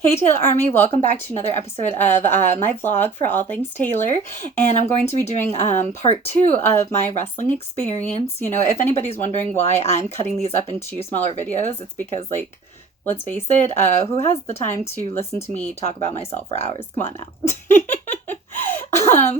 Hey Taylor Army, welcome back to another episode of my vlog for all things Taylor. And I'm going to be doing part two of my wrestling experience. You know, if anybody's wondering why I'm cutting these up into smaller videos, it's because, like, let's face it, who has the time to listen to me talk about myself for hours? Come on now.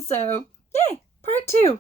So, yay, part two.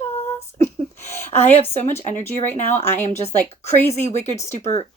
Yes. I have so much energy right now. I am just like crazy, wicked, super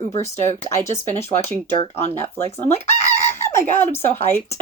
uber stoked. I just finished watching Dirt on Netflix. And I'm like, ah, my God, I'm so hyped.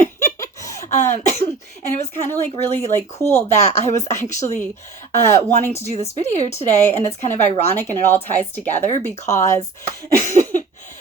And it was kind of like really like cool that I was actually wanting to do this video today. And it's kind of ironic and it all ties together because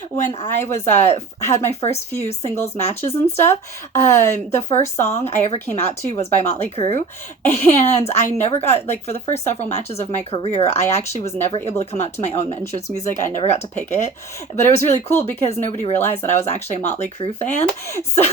when I was had my first few singles matches and stuff, the first song I ever came out to was by Motley Crue, and I never got, like, for the first several matches of my career, I actually was never able to come out to my own entrance music. I never got to pick it, but it was really cool because nobody realized that I was actually a Motley Crue fan, so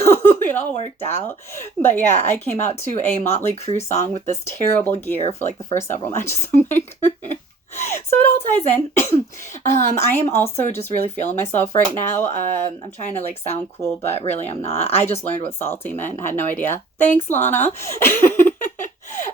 it all worked out. But yeah, I came out to a Motley Crue song with this terrible gear for like the first several matches of my career. So it all ties in. I am also just really feeling myself right now. I'm trying to like sound cool, but really I'm not. I just learned what salty meant. Had no idea. Thanks, Lana.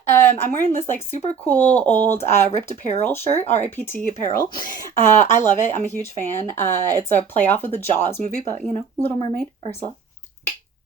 I'm wearing this like super cool old Ripped Apparel shirt, RIPT Apparel. I love it. I'm a huge fan. It's a play off of the Jaws movie, but you know, Little Mermaid, Ursula.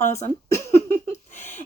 Awesome.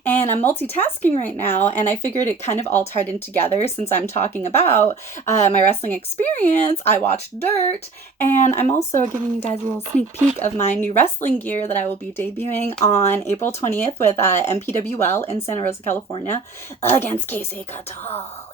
And I'm multitasking right now, and I figured it kind of all tied in together since I'm talking about my wrestling experience. I watched Dirt, and I'm also giving you guys a little sneak peek of my new wrestling gear that I will be debuting on April 20th with MPWL in Santa Rosa, California, against Casey Catal.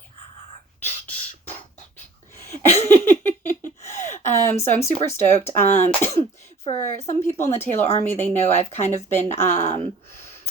Yeah. So I'm super stoked. For some people in the Taylor Army, they know I've kind of been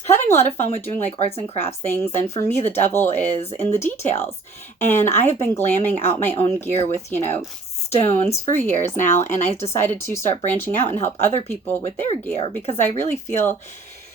having a lot of fun with doing like arts and crafts things. And for me, the devil is in the details. And I have been glamming out my own gear with, you know, stones for years now. And I decided to start branching out and help other people with their gear because I really feel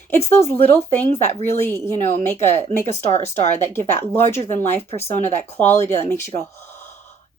it's those little things that really, you know, make a star, that give that larger than life persona, that quality that makes you go,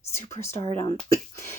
superstardom.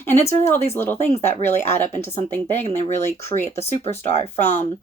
And it's really all these little things that really add up into something big, and they really create the superstar, from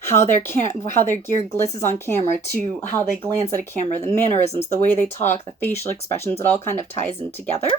how their gear glitters on camera to how they glance at a camera, the mannerisms, the way they talk, the facial expressions. It all kind of ties in together.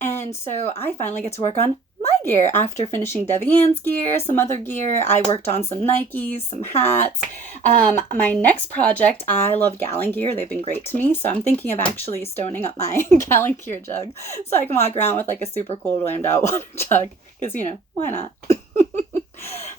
And so I finally get to work on my gear after finishing Debbie Ann's gear, some other gear. I worked on some Nikes, some hats. My next project, I love Gallon gear. They've been great to me. So I'm thinking of actually stoning up my Gallon gear jug so I can walk around with like a super cool glammed out water jug. Because, you know, why not?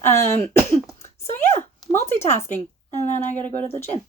So yeah, multitasking. And then I gotta go to the gym.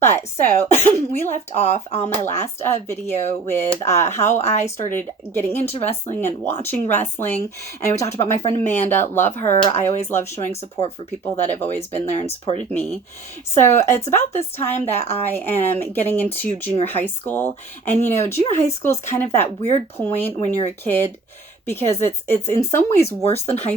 But so we left off on my last video with how I started getting into wrestling and watching wrestling. And we talked about my friend Amanda. Love her. I always love showing support for people that have always been there and supported me. So it's about this time that I am getting into junior high school. And, you know, junior high school is kind of that weird point when you're a kid, because it's in some ways worse than high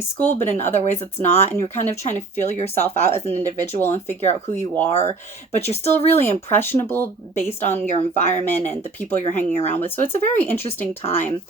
school, but in other ways it's not. And you're kind of trying to feel yourself out as an individual and figure out who you are, but you're still really impressionable based on your environment and the people you're hanging around with. So it's a very interesting time.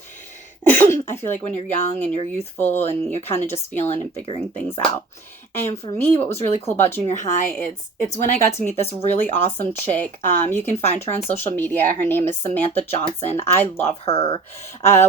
I feel like when you're young and you're youthful and you're kind of just feeling and figuring things out. And for me, what was really cool about junior high, it's when I got to meet this really awesome chick. You can find her on social media. Her name is Samantha Johnson. I love her.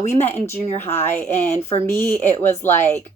We met in junior high, and for me, it was like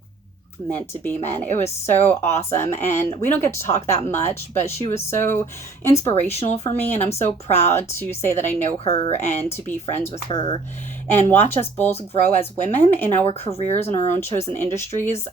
meant to be, man. It was so awesome. And we don't get to talk that much, but she was so inspirational for me, and I'm so proud to say that I know her and to be friends with her and watch us both grow as women in our careers and our own chosen industries.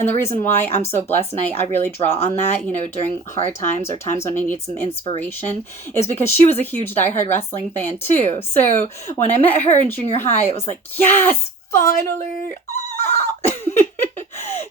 And the reason why I'm so blessed, and I really draw on that, you know, during hard times or times when I need some inspiration, is because she was a huge diehard wrestling fan too. So when I met her in junior high, it was like, yes, finally.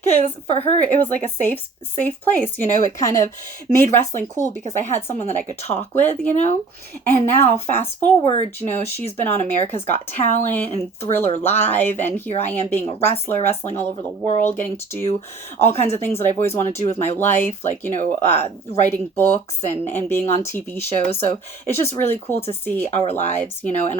Because for her, it was like a safe place, you know. It kind of made wrestling cool because I had someone that I could talk with, you know. And now fast forward, you know, she's been on America's Got Talent and Thriller Live, and here I am being a wrestler, wrestling all over the world, getting to do all kinds of things that I've always wanted to do with my life, like, you know, writing books and being on TV shows. So it's just really cool to see our lives, you know, and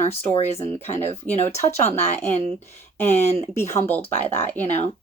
our stories, and kind of, you know, touch on that and be humbled by that, you know.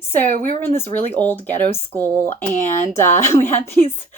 So we were in this really old ghetto school, and we had these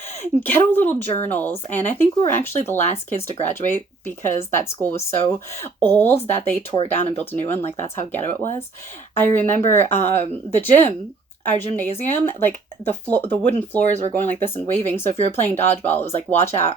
ghetto little journals. And I think we were actually the last kids to graduate because that school was so old that they tore it down and built a new one. Like, that's how ghetto it was. I remember the gym. Our gymnasium, like the wooden floors were going like this and waving. So if you were playing dodgeball, it was like, watch out.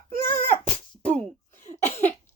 Boom.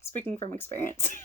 Speaking from experience.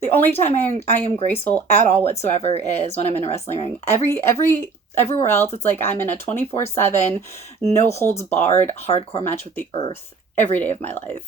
The only time I am graceful at all whatsoever is when I'm in a wrestling ring. Everywhere else, it's like I'm in a 24/7, no holds barred hardcore match with the earth every day of my life.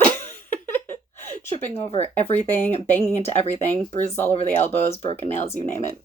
Tripping over everything, banging into everything, bruises all over the elbows, broken nails, you name it.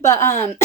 But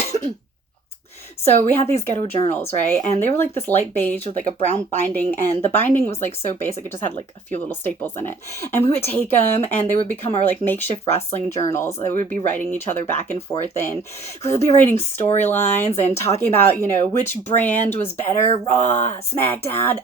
so we had these ghetto journals, right? And they were like this light beige with like a brown binding, and the binding was like so basic. It just had like a few little staples in it. And we would take them and they would become our like makeshift wrestling journals. We would be writing each other back and forth, and we would be writing storylines and talking about, you know, which brand was better, Raw, SmackDown,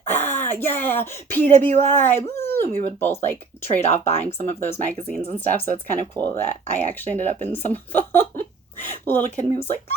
yeah, PWI, woo. And we would both like trade off buying some of those magazines and stuff. So it's kind of cool that I actually ended up in some of them. The little kid in me was like,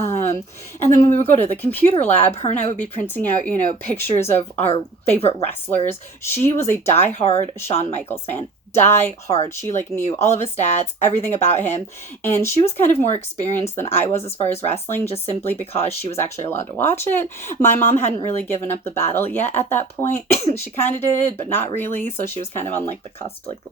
and then when we would go to the computer lab, her and I would be printing out, you know, pictures of our favorite wrestlers. She was a diehard Shawn Michaels fan. Die hard. She like knew all of his stats, everything about him. And she was kind of more experienced than I was as far as wrestling, just simply because she was actually allowed to watch it. My mom hadn't really given up the battle yet at that point. She kind of did, but not really. So she was kind of on like the cusp, like the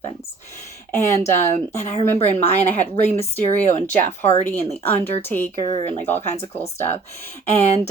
fence. And I remember in mine, I had Rey Mysterio and Jeff Hardy and The Undertaker and like all kinds of cool stuff. And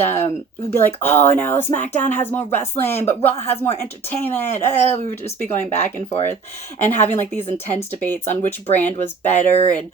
we'd be like, oh no, SmackDown has more wrestling, but Raw has more entertainment. We would just be going back and forth and having like these intense debates on which brand was better, and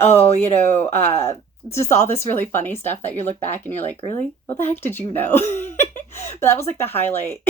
oh, you know, just all this really funny stuff that you look back and you're like, really? What the heck did you know? But that was like the highlight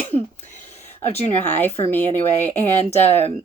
of junior high for me anyway. And I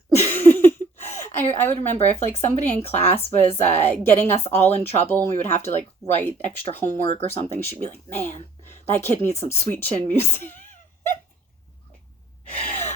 would remember if like somebody in class was getting us all in trouble and we would have to like write extra homework or something, she'd be like, man, that kid needs some Sweet Chin music.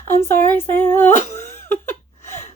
I'm sorry, Sam.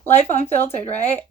Life unfiltered, right?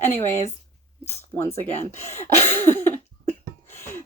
Anyways, once again.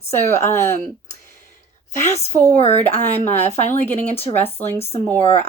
So, fast forward, I'm finally getting into wrestling some more.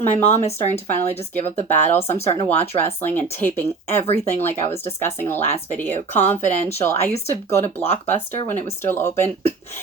My mom is starting to finally just give up the battle, so I'm starting to watch wrestling and taping everything like I was discussing in the last video. Confidential. I used to go to Blockbuster when it was still open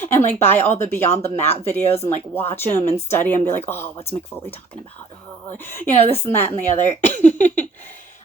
and like buy all the Beyond the Mat videos and like watch them and study them and be like, oh, what's Mick Foley talking about? Oh, you know, this and that and the other.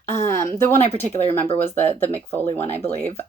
The one I particularly remember was the Mick Foley one, I believe.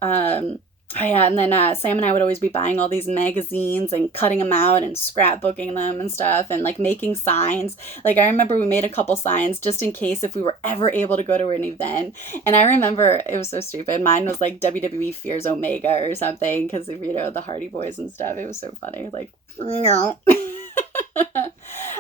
Yeah, and then Sam and I would always be buying all these magazines and cutting them out and scrapbooking them and stuff and like making signs. Like I remember we made a couple signs just in case if we were ever able to go to an event. And I remember it was so stupid. Mine was like WWE Fears Omega or something because of, you know, the Hardy Boys and stuff. It was so funny. Like, no.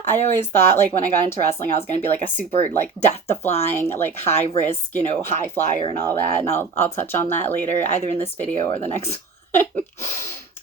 I always thought like when I got into wrestling, I was going to be like a super like death defying, like high risk, you know, high flyer and all that. And I'll touch on that later, either in this video or the next one.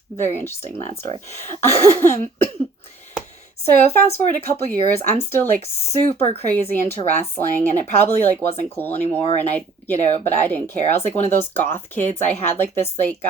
Very interesting, that story. So fast forward a couple years, I'm still like super crazy into wrestling, and it probably like wasn't cool anymore. And I, you know, but I didn't care. I was like one of those goth kids. I had like this like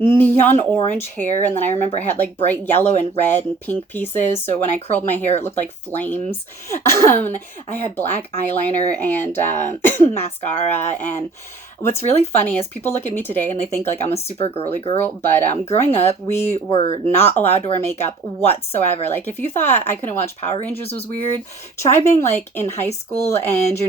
neon orange hair, and then I remember I had like bright yellow and red and pink pieces. So when I curled my hair, it looked like flames. I had black eyeliner and mascara. And what's really funny is people look at me today and they think like I'm a super girly girl, but growing up, we were not allowed to wear makeup whatsoever. Like if you thought I couldn't watch Power Rangers was weird, try being like in high school and you're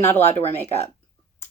not allowed to wear makeup.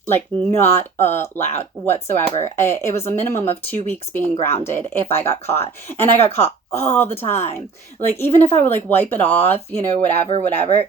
Like not allowed whatsoever. It was a minimum of 2 weeks being grounded if I got caught. And I got caught all the time. Like even if I would like wipe it off, you know, whatever,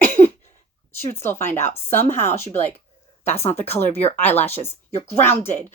she would still find out. Somehow she'd be like, that's not the color of your eyelashes. You're grounded.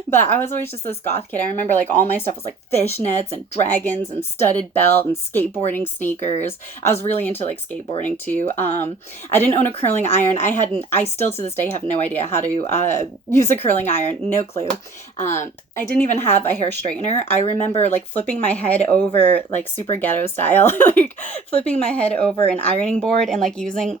But I was always just this goth kid. I remember like all my stuff was like fishnets and dragons and studded belt and skateboarding sneakers. I was really into like skateboarding too. I didn't own a curling iron. I still to this day have no idea how to use a curling iron. No clue. I didn't even have a hair straightener. I remember like flipping my head over, like super ghetto style, like flipping my head over an ironing board and like using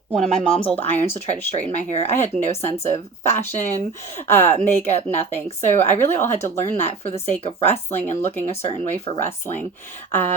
one of my mom's old irons to try to straighten my hair. I had no sense of fashion, makeup, nothing. So I really all had to learn that for the sake of wrestling and looking a certain way for wrestling,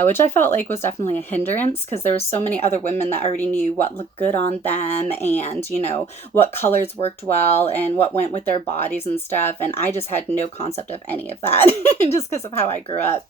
which I felt like was definitely a hindrance because there were so many other women that already knew what looked good on them and, you know, what colors worked well and what went with their bodies and stuff. And I just had no concept of any of that just because of how I grew up.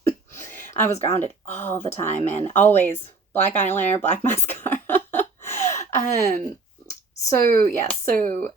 I was grounded all the time and always black eyeliner, black mascara. So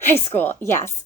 high school, yes.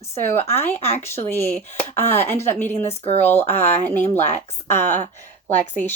So I actually ended up meeting this girl named Lex. Lexi,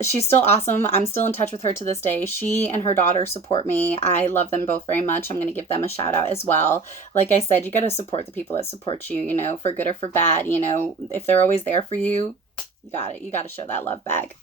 she's still awesome. I'm still in touch with her to this day. She and her daughter support me. I love them both very much. I'm going to give them a shout out as well. Like I said, you got to support the people that support you, you know, for good or for bad. You know, if they're always there for you, you got it. You got to show that love back.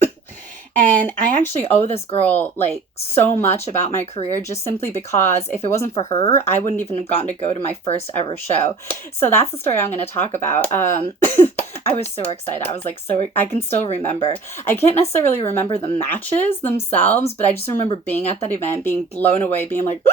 And I actually owe this girl like so much about my career just simply because if it wasn't for her, I wouldn't even have gotten to go to my first ever show. So that's the story I'm going to talk about. I was so excited. I was like, I can still remember. I can't necessarily remember the matches themselves, but I just remember being at that event, being blown away, being like,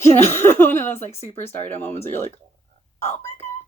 you know, one of those like super stardom moments where you're like, oh my God,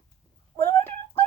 what do I do with my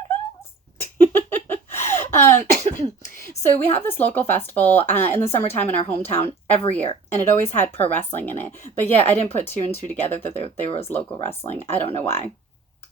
house? So we have this local festival in the summertime in our hometown every year, and it always had pro wrestling in it. But yeah, I didn't put two and two together that there was local wrestling. I don't know why.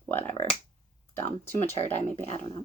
Whatever. Dumb. Too much hair dye, maybe. I don't know.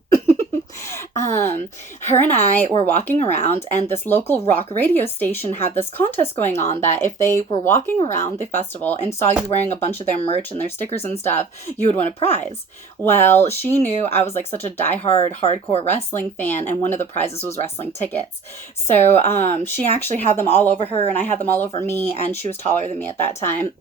Her and I were walking around, and this local rock radio station had this contest going on that if they were walking around the festival and saw you wearing a bunch of their merch and their stickers and stuff, you would win a prize. Well, she knew I was like such a diehard hardcore wrestling fan, and one of the prizes was wrestling tickets. So she actually had them all over her, and I had them all over me, and she was taller than me at that time.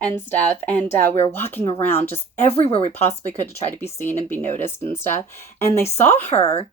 And stuff, and we were walking around just everywhere we possibly could to try to be seen and be noticed and stuff, and they saw her,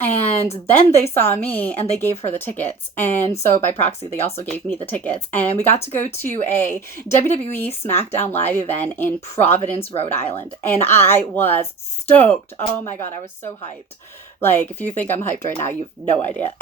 and then they saw me, and they gave her the tickets, and so by proxy they also gave me the tickets, and we got to go to a WWE SmackDown Live event in Providence, Rhode Island, and I was stoked. Oh my God, I was so hyped. Like, if you think I'm hyped right now, you have no idea.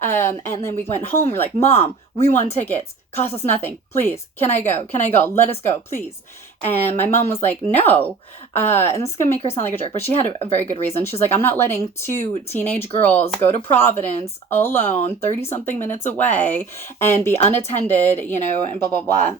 And then we went home. We're like, Mom, we won tickets. Cost us nothing. Please. Can I go? Can I go? Let us go, please. And my mom was like, no. And this is going to make her sound like a jerk, but she had a very good reason. She's like, I'm not letting two teenage girls go to Providence alone, 30-something minutes away, and be unattended, you know, and blah, blah, blah.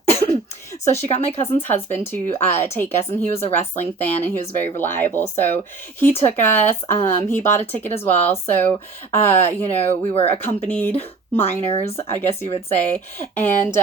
So she got my cousin's husband to take us, and he was a wrestling fan, and he was very reliable. So he took us. He bought a ticket as well. So, you know, we were accompanied minors, I guess you would say. And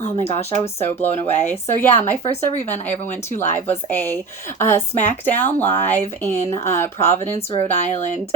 oh my gosh, I was so blown away. So yeah, my first ever event I ever went to live was a SmackDown Live in Providence, Rhode Island.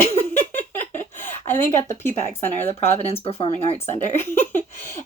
I think at the PPAC Center, the Providence Performing Arts Center.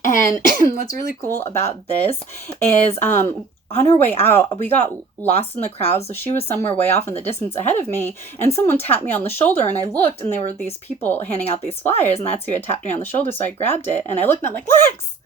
And what's really cool about this is on our way out, we got lost in the crowd. So she was somewhere way off in the distance ahead of me, and someone tapped me on the shoulder, and I looked, and there were these people handing out these flyers, and that's who had tapped me on the shoulder. So I grabbed it, and I looked, and I'm like, Lex,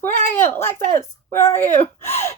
where are you? Alexis, where are you?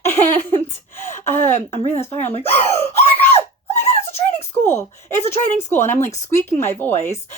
And I'm reading this flyer. I'm like, oh my God, it's a training school. It's a training school. And I'm like squeaking my voice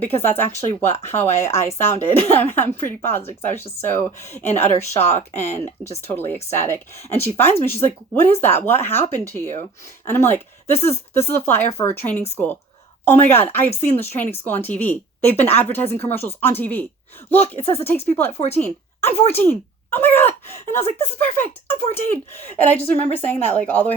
because that's actually how I sounded. I'm pretty positive because I was just so in utter shock and just totally ecstatic. And she finds me. She's like, what is that? What happened to you? And I'm like, this is a flyer for a training school. Oh my God, I have seen this training school on TV. They've been advertising commercials on TV. Look, it says it takes people at 14. I'm 14. Oh my God. And I was like, this is perfect. I'm 14. And I just remember saying that like all the way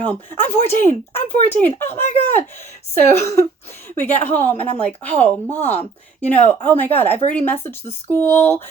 home. I'm 14. Oh my God. So we get home and I'm like, oh, Mom, you know, oh my God, I've already messaged the school.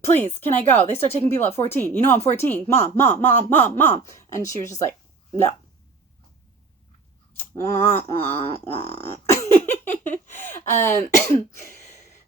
Please, can I go? They start taking people at 14. You know, I'm 14. Mom. And she was just like, no.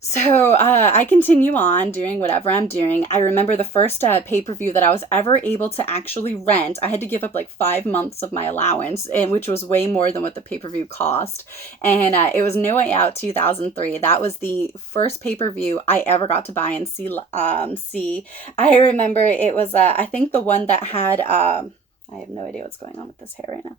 So I continue on doing whatever I'm doing. I remember the first pay-per-view that I was ever able to actually rent. I had to give up like 5 months of my allowance, and which was way more than what the pay-per-view cost. And it was No Way Out 2003. That was the first pay-per-view I ever got to buy and see. I remember it was I think the one that had I have no idea what's going on with this hair right now.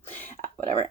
Whatever.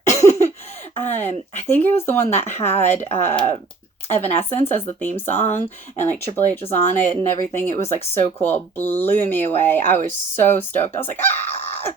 I think it was the one that had Evanescence as the theme song, and like Triple H was on it and everything. It was like so cool. Blew me away. I was so stoked. I was like, ah!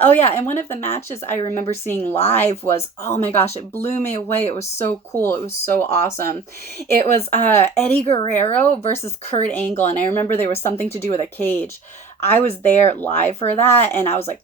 Oh yeah, and one of the matches I remember seeing live was, oh my gosh, it blew me away. It was so cool. It was so awesome. It was Eddie Guerrero versus Kurt Angle, and I remember there was something to do with a cage. I was there live for that, and I was like,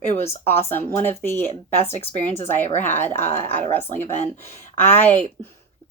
it was awesome. One of the best experiences I ever had at a wrestling event. I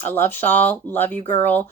love Shaw. Love you, girl.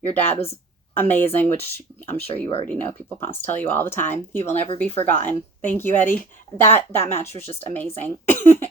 Your dad was amazing, which I'm sure you already know. People must tell you all the time. He will never be forgotten. Thank you, Eddie. That match was just amazing.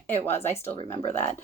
It was. I still remember that.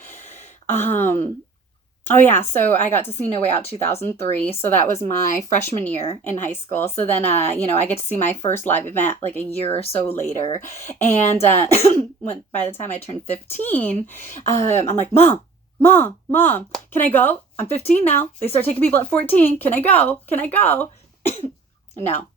Oh yeah, so I got to see No Way Out 2003. So that was my freshman year in high school. So then, I get to see my first live event like a year or so later. And when by the time I turned 15, I'm like, Mom, can I go? I'm 15 now. They start taking people at 14. Can I go? Can I go? No.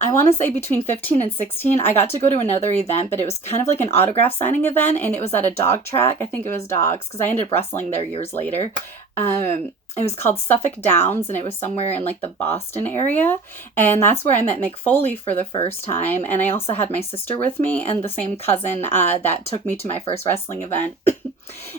I want to say between 15 and 16, I got to go to another event, but it was kind of like an autograph signing event, and it was at a dog track. I think it was dogs, because I ended up wrestling there years later. It was called Suffolk Downs, and it was somewhere in like the Boston area. And that's where I met Mick Foley for the first time. And I also had my sister with me and the same cousin that took me to my first wrestling event.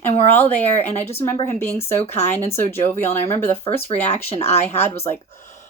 And we're all there, and I just remember him being so kind and so jovial. And I remember the first reaction I had was like,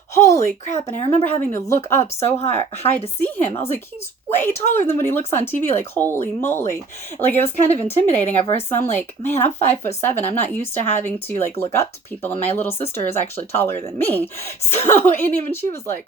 holy crap. And I remember having to look up so high to see him. I was like, he's way taller than when he looks on TV. Like, holy moly. Like, it was kind of intimidating at first. So I'm like, man, I'm 5'7". I'm not used to having to like look up to people. And my little sister is actually taller than me. So, and even she was like,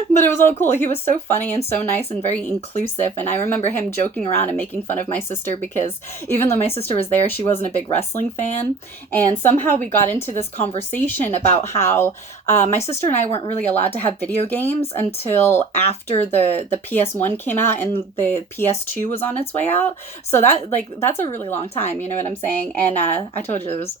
but it was all cool. He was so funny and so nice and very inclusive. And I remember him joking around and making fun of my sister, because even though my sister was there, she wasn't a big wrestling fan. And somehow we got into this conversation about how my sister and I weren't really allowed to have video games until after the PS1 came out and the PS2 was on its way out. So that's a really long time, you know what I'm saying? And I told you there was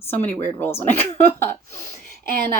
so many weird rules when I grew up. And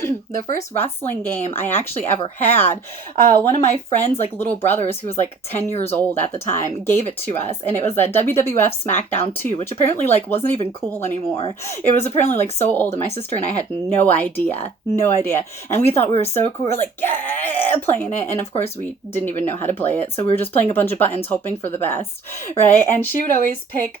the first wrestling game I actually ever had, one of my friends' like little brothers, who was like 10 years old at the time, gave it to us. And it was a WWF SmackDown 2, which apparently like wasn't even cool anymore. It was apparently like so old, and my sister and I had no idea. And we thought we were so cool. We were like, yeah, playing it. And of course we didn't even know how to play it. So we were just playing a bunch of buttons, hoping for the best, right? And she would always pick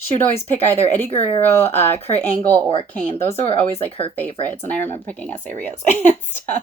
she would always pick either Eddie Guerrero, Kurt Angle, or Kane. Those were always like her favorites. And I remember picking Essa Rios and stuff.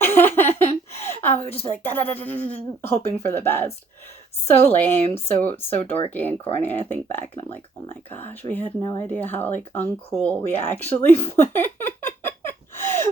And we would just be like, da, da, da, da, da, hoping for the best. So lame, so dorky and corny. I think back and I'm like, oh my gosh, we had no idea how like uncool we actually were.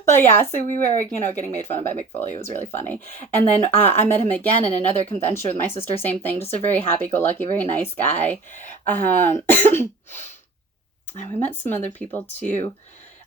But yeah, so we were, getting made fun of by Mick Foley. It was really funny. And then I met him again in another convention with my sister. Same thing. Just a very happy-go-lucky, very nice guy. And we met some other people too.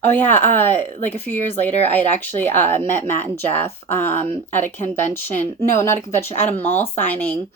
Oh yeah, like a few years later, I had actually met Matt and Jeff at a convention. No, not a convention. At a mall signing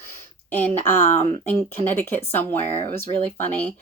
in Connecticut somewhere. It was really funny.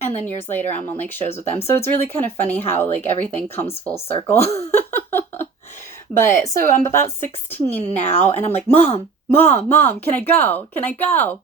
And then years later, I'm on like shows with them. So it's really kind of funny how like everything comes full circle. But so I'm about 16 now, and I'm like, Mom, can I go? Can I go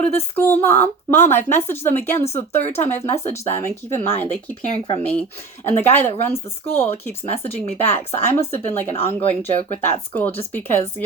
to this school, Mom? I've messaged them again. This is the third time I've messaged them. And keep in mind, they keep hearing from me. And the guy that runs the school keeps messaging me back. So I must have been like an ongoing joke with that school, just because,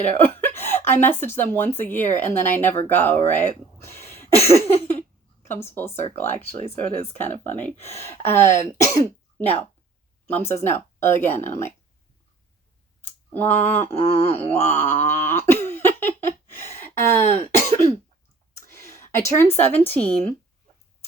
I message them once a year and then I never go, right? Comes full circle, actually. So it is kind of funny. No. Mom says no again. And I'm like, wah, wah, wah. I turned 17,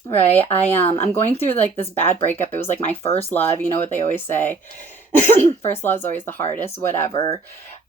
right? I'm going through like this bad breakup. It was like my first love. You know what they always say. First love's always the hardest, whatever.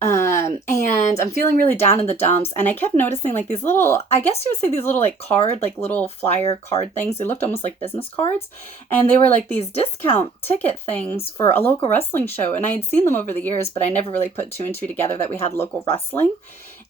And I'm feeling really down in the dumps. And I kept noticing like these little, I guess you would say these little like little flyer card things. They looked almost like business cards. And they were like these discount ticket things for a local wrestling show. And I had seen them over the years, but I never really put two and two together that we had local wrestling.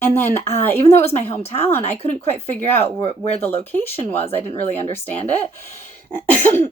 And then even though it was my hometown, I couldn't quite figure out where the location was. I didn't really understand it.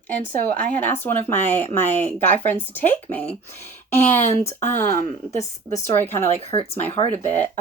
And so I had asked one of my guy friends to take me. And the story kind of like hurts my heart a bit.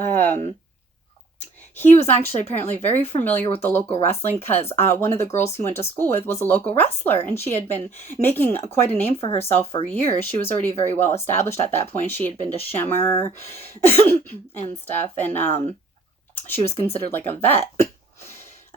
He was actually apparently very familiar with the local wrestling because one of the girls he went to school with was a local wrestler, and she had been making quite a name for herself for years. She was already very well established at that point. She had been to Shimmer and stuff, and she was considered like a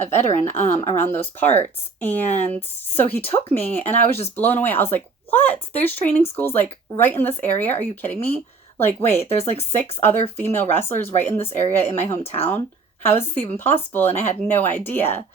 veteran around those parts. And so he took me, and I was just blown away. I was like, what? There's training schools like right in this area? Are you kidding me? Like, wait, there's like 6 other female wrestlers right in this area in my hometown? How is this even possible? And I had no idea.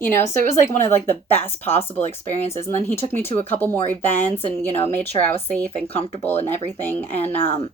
So it was like one of like the best possible experiences. And then he took me to a couple more events and, made sure I was safe and comfortable and everything. And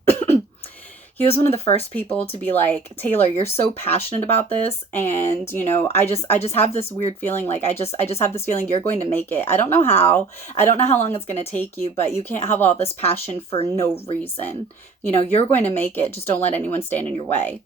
he was one of the first people to be like, Taylor, you're so passionate about this. And, I just have this weird feeling. Like, I just have this feeling you're going to make it. I don't know how long it's going to take you, but you can't have all this passion for no reason. You're going to make it. Just don't let anyone stand in your way.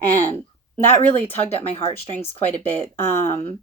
And that really tugged at my heartstrings quite a bit. Because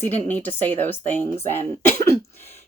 he didn't need to say those things, and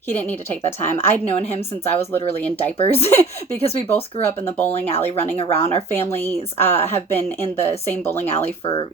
he didn't need to take that time. I'd known him since I was literally in diapers because we both grew up in the bowling alley running around. Our families have been in the same bowling alley for,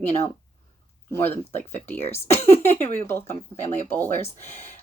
more than like 50 years. We both come from a family of bowlers.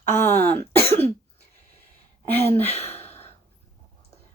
And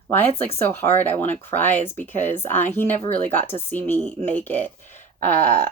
why it's like so hard, I want to cry, is because he never really got to see me make it.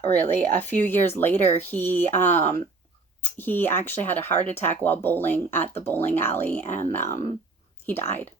Really, a few years later, he actually had a heart attack while bowling at the bowling alley, and he died.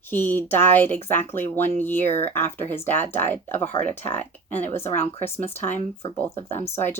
He died exactly 1 year after his dad died of a heart attack, and it was around Christmas time for both of them. So I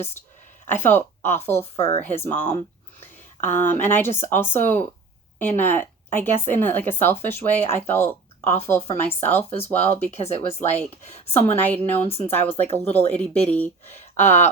felt awful for his mom. And I just also, in a selfish way, I felt awful for myself as well, because it was like someone I had known since I was like a little itty bitty,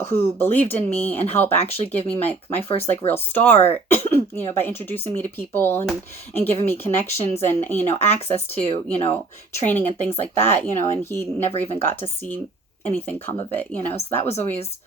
who believed in me and helped actually give me my first like real start, by introducing me to people and giving me connections and, access to, training and things like that, and he never even got to see anything come of it, so that was always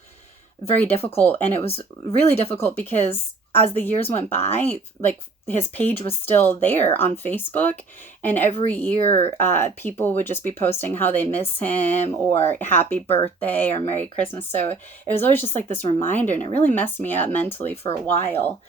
very difficult. And it was really difficult because as the years went by, like his page was still there on Facebook, and every year people would just be posting how they miss him or happy birthday or Merry Christmas. So it was always just like this reminder, and it really messed me up mentally for a while.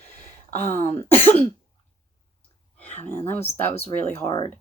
Man, that was really hard.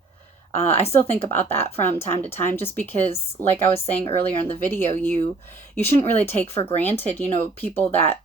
I still think about that from time to time, just because, like I was saying earlier in the video, you shouldn't really take for granted, people that,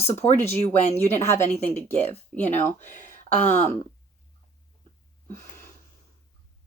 supported you when you didn't have anything to give, and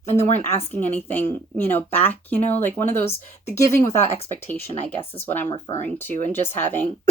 they weren't asking anything, back, like one of those, the giving without expectation, I guess is what I'm referring to, and just having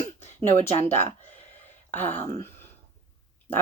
no agenda. That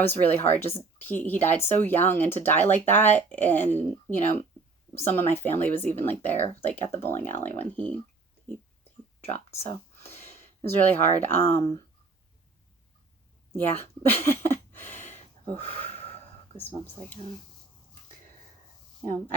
was really hard. Just, he died so young, and to die like that. And, some of my family was even like there, like at the bowling alley when he dropped. So it was really hard. Yeah. Goosebumps, like,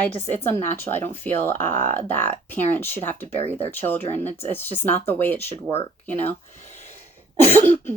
it's unnatural. I don't feel that parents should have to bury their children. It's just not the way it should work,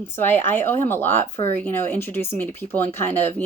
So I owe him a lot for, introducing me to people and kind of,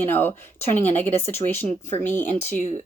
turning a negative situation for me into,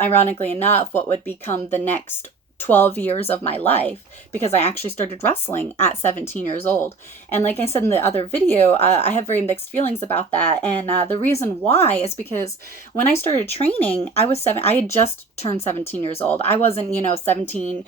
ironically enough, what would become the next 12 years of my life, because I actually started wrestling at 17 years old. And like I said in the other video, I have very mixed feelings about that. And the reason why is because when I started training, I had just turned 17 years old. I wasn't, 17,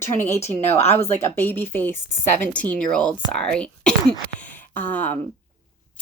turning 18. No, I was like a baby-faced 17-year-old. Sorry.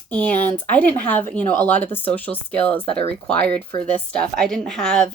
And I didn't have, a lot of the social skills that are required for this stuff. I didn't have,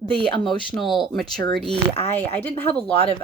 the emotional maturity. I didn't have a lot of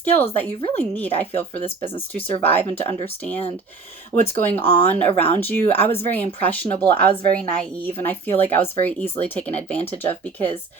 skills that you really need, I feel, for this business to survive and to understand what's going on around you. I was very impressionable. I was very naive, and I feel like I was very easily taken advantage of because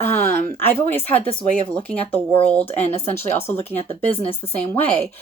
I've always had this way of looking at the world and essentially also looking at the business the same way.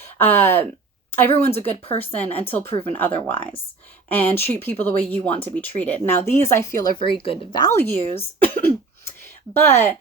Everyone's a good person until proven otherwise, and treat people the way you want to be treated. Now, these I feel are very good values, but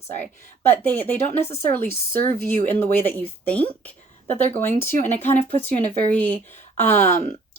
sorry, but they don't necessarily serve you in the way that you think that they're going to, and it kind of puts you in a very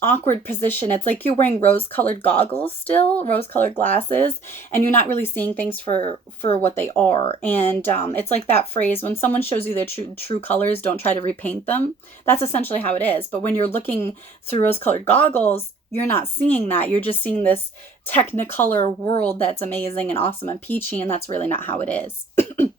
awkward position. It's like you're wearing rose-colored goggles still, rose-colored glasses, and you're not really seeing things for what they are. And it's like that phrase, when someone shows you their true colors, don't try to repaint them. That's essentially how it is. But when you're looking through rose-colored goggles, you're not seeing that. You're just seeing this technicolor world that's amazing and awesome and peachy, and that's really not how it is. So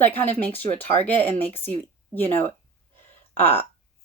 that kind of makes you a target and makes you,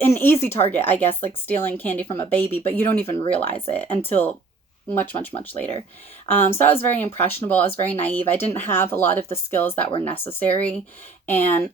an easy target, I guess, like stealing candy from a baby, but you don't even realize it until much, much, much later. So I was very impressionable. I was very naive. I didn't have a lot of the skills that were necessary. And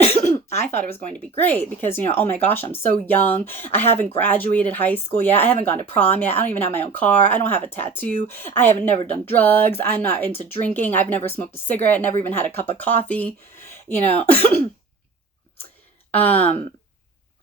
I thought it was going to be great because, oh my gosh, I'm so young. I haven't graduated high school yet. I haven't gone to prom yet. I don't even have my own car. I don't have a tattoo. I haven't never done drugs. I'm not into drinking. I've never smoked a cigarette, never even had a cup of coffee,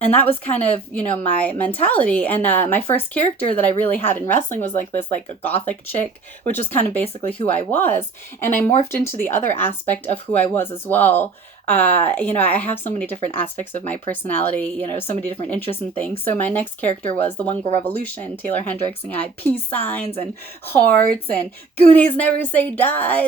And that was kind of, my mentality. And my first character that I really had in wrestling was like this, like a gothic chick, which is kind of basically who I was. And I morphed into the other aspect of who I was as well. I have so many different aspects of my personality, so many different interests and things. So my next character was the One Girl Revolution, Taylor Hendricks, and I had peace signs and hearts and Goonies never say die,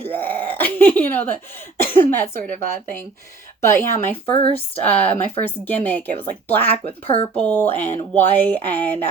that sort of thing. But yeah, my first gimmick, it was like black with purple and white and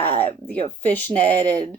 fishnet and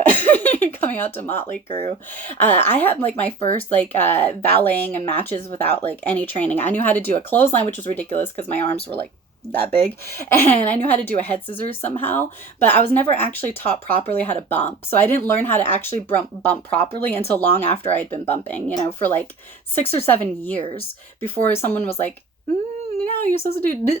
coming out to Motley Crue. I had like my first valeting and matches without like any training. I knew how to do a clothesline, which was ridiculous because my arms were like that big, and I knew how to do a head scissors somehow, but I was never actually taught properly how to bump. So I didn't learn how to actually bump properly until long after I had been bumping, for like 6 or 7 years before someone was like, you're supposed to do,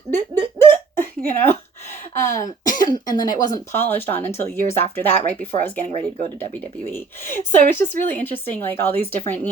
and then it wasn't polished on until years after that, right before I was getting ready to go to WWE. So it's just really interesting, like all these different,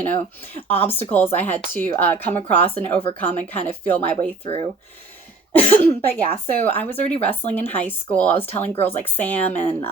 obstacles I had to come across and overcome and kind of feel my way through. But yeah, so I was already wrestling in high school. I was telling girls like Sam and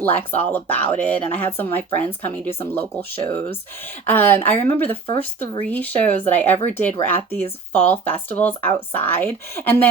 Lex all about it. And I had some of my friends coming to do some local shows. I remember the first 3 shows that I ever did were at these fall festivals outside. And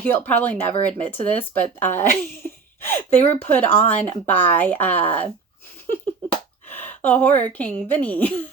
he'll probably never admit to this, but they were put on by a horror king, Vinny.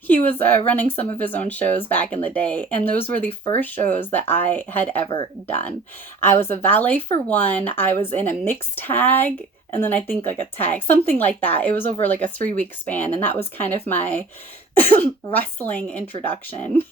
He was running some of his own shows back in the day, and those were the first shows that I had ever done. I was a valet for one. I was in a mixed tag, and then I think like a tag, something like that. It was over like a 3-week span, and that was kind of my wrestling introduction.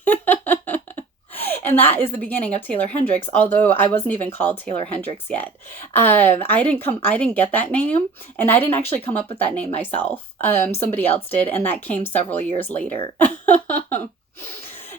And that is the beginning of Taylor Hendricks, although I wasn't even called Taylor Hendricks yet. I didn't get that name, and I didn't actually come up with that name myself. Somebody else did, and that came several years later.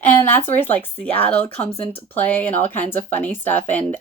And that's where it's like Seattle comes into play and all kinds of funny stuff. And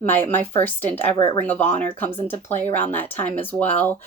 my first stint ever at Ring of Honor comes into play around that time as well.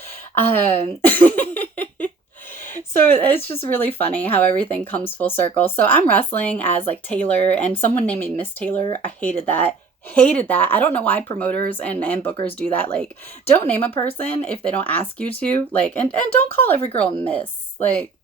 So it's just really funny how everything comes full circle. So I'm wrestling as like Taylor, and someone named me Miss Taylor. I hated that. I don't know why promoters and bookers do that. Like, don't name a person if they don't ask you to. Like, and don't call every girl Miss. Like,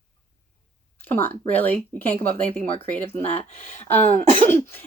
come on, really? You can't come up with anything more creative than that. And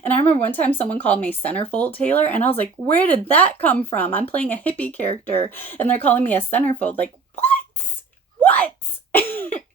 I remember one time someone called me Centerfold Taylor, and I was like, where did that come from? I'm playing a hippie character, and they're calling me a centerfold. Like, what?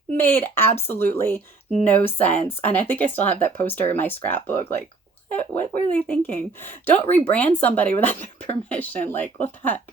Made absolutely no sense. And I think I still have that poster in my scrapbook. Like, what were they thinking? Don't rebrand somebody without their permission. Like, what the heck?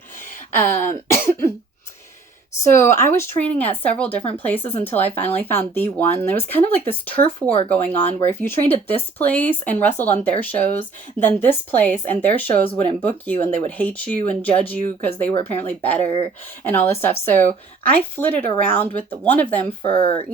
So I was training at several different places until I finally found the one. There was kind of like this turf war going on where if you trained at this place and wrestled on their shows, then this place and their shows wouldn't book you and they would hate you and judge you because they were apparently better and all this stuff. So I flitted around with one of them for,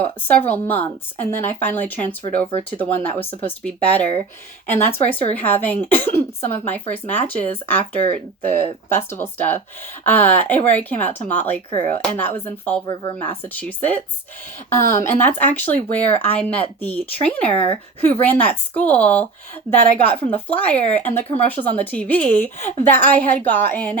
several months. And then I finally transferred over to the one that was supposed to be better. And that's where I started having some of my first matches after the festival stuff, and where I came out to Motley Crue. And that was in Fall River, Massachusetts. And that's actually where I met the trainer who ran that school that I got from the flyer and the commercials on the TV that I had gotten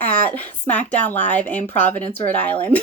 at SmackDown Live in Providence, Rhode Island.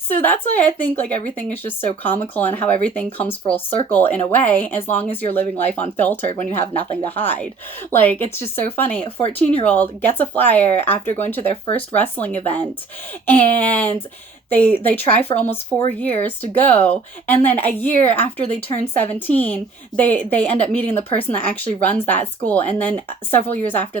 So that's why I think like everything is just so comical and how everything comes full circle in a way, as long as you're living life unfiltered when you have nothing to hide. Like, it's just so funny. A 14-year-old gets a flyer after going to their first wrestling event, and they try for almost 4 years to go, and then a year after they turn 17, they end up meeting the person that actually runs that school, and then several years after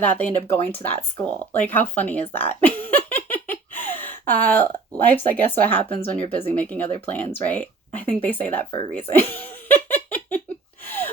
that, they end up going to that school. Like, how funny is that? Life's, I guess, what happens when you're busy making other plans, right? I think they say that for a reason.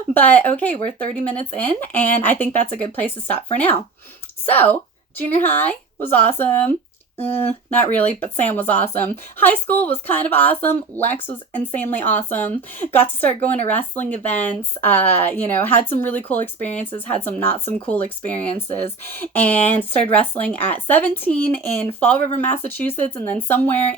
But okay, we're 30 minutes in, and I think that's a good place to stop for now. So, junior high was awesome. Not really, but Sam was awesome. High school was kind of awesome. Lex was insanely awesome. Got to start going to wrestling events, had some really cool experiences, had some not so cool experiences, and started wrestling at 17 in Fall River, Massachusetts, and then somewhere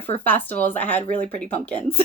for festivals that had really pretty pumpkins.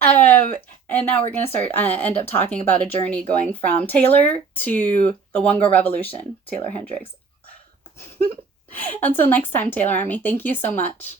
And now we're going to start end up talking about a journey going from Taylor to the One Girl Revolution, Taylor Hendricks. Until next time, Taylor Army, thank you so much.